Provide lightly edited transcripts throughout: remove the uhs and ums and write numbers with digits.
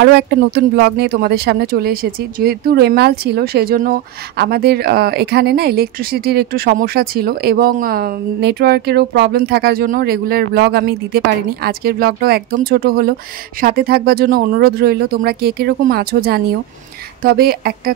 আরও একটা নতুন ব্লগ নিয়ে তোমাদের সামনে চলে এসেছি। যেহেতু রেমাল ছিল সেজন্য আমাদের এখানে না ইলেকট্রিসিটির একটু সমস্যা ছিল এবং নেটওয়ার্কেরও প্রবলেম থাকার জন্য রেগুলার ব্লগ আমি দিতে পারিনি। আজকের ব্লগটাও একদম ছোট হলো, সাথে থাকবার জন্য অনুরোধ রইল। তোমরা কে কীরকম আছো জানিও। তবে একটা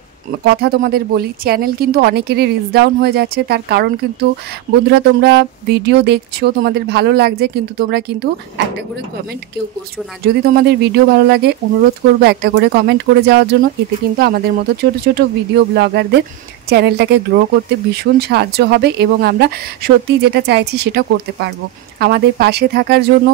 কথা তোমাদের বলি, চ্যানেল কিন্তু অনেকেরই রিচ ডাউন হয়ে যাচ্ছে। তার কারণ কিন্তু বন্ধুরা, তোমরা ভিডিও দেখছো, তোমাদের ভালো লাগছে, কিন্তু তোমরা কিন্তু একটা করে কমেন্ট কেউ করছো না। যদি তোমাদের ভিডিও ভালো লাগে, অনুরোধ করবো একটা করে কমেন্ট করে যাওয়ার জন্য। এতে কিন্তু আমাদের মতো ছোট ছোট ভিডিও ব্লগারদের চ্যানেলটাকে গ্রো করতে ভীষণ সাহায্য হবে এবং আমরা সত্যি যেটা চাইছি সেটা করতে পারবো। আমাদের পাশে থাকার জন্য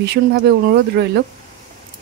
ভীষণভাবে অনুরোধ রইল।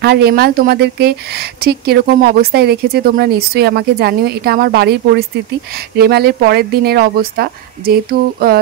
আর রেমাল তোমাদেরকে ঠিক কীরকম অবস্থায় রেখেছে তোমরা নিশ্চয়ই আমাকে জানিও। এটা আমার বাড়ির পরিস্থিতি, রেমালের পরের দিনের অবস্থা। যেহেতু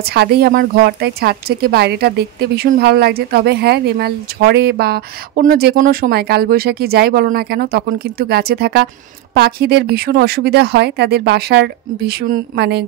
ছাদেই আমার ঘর, তাই ছাদ থেকে বাইরেটা দেখতে ভীষণ ভালো লাগছে। তবে হ্যাঁ, রেমাল ঝড়ে বা অন্য যে কোনো সময়, কালবৈশাখী যাই বলো না কেন, তখন কিন্তু গাছে থাকা পাখিদের ভীষণ অসুবিধা হয়। তাদের বাসার ভীষণ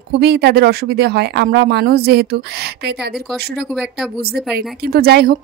খুবই তাদের অসুবিধে হয়। আমরা মানুষ যেহেতু, তাই তাদের কষ্টটা খুব একটা বুঝতে পারি না। কিন্তু যাই হোক,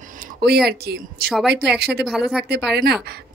ওই আর কি, সবাই তো একসাথে ভালো থাকতে পারে না।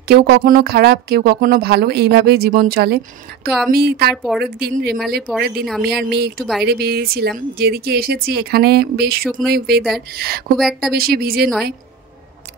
কেউ কখনো খারাপ, কেউ কখনো ভালো, এইভাবেই জীবন চলে। তো আমি তার পরের দিন, রেমালের পরের দিন, আমি আর মেয়ে একটু বাইরে বেরিয়েছিলাম। যেদিকে এসেছি এখানে বেশ শুকনোই ওয়েদার, খুব একটা বেশি ভিজে নয়।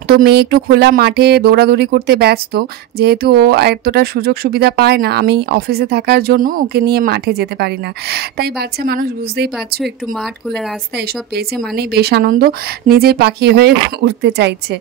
তো মেয়ে একটু খোলা মাঠে দৌড়াদৌড়ি করতে ব্যস্ত। যেহেতু ও এতটা সুযোগ সুবিধা পায় না, আমি অফিসে থাকার জন্য ওকে নিয়ে মাঠে যেতে পারি না। তাই বাচ্চা মানুষ, বুঝতেই পারছো, একটু মাঠ, খোলা রাস্তা এসব পেয়েছে মানেই বেশ আনন্দ, নিজেই পাখি হয়ে উঠতে চাইছে।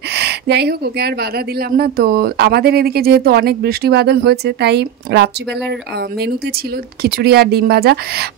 যাই হোক, ওকে আর বাধা দিলাম না। তো আমাদের এদিকে যেহেতু অনেক বৃষ্টি বাদল হয়েছে, তাই রাত্রিবেলার মেনুতে ছিল খিচুড়ি আর ডিম ভাজা।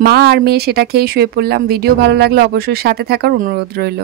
মা আর মেয়ে সেটা খেয়েই শুয়ে পড়লাম। ভিডিও ভালো লাগলে অবশ্যই সাথে থাকার অনুরোধ রইল।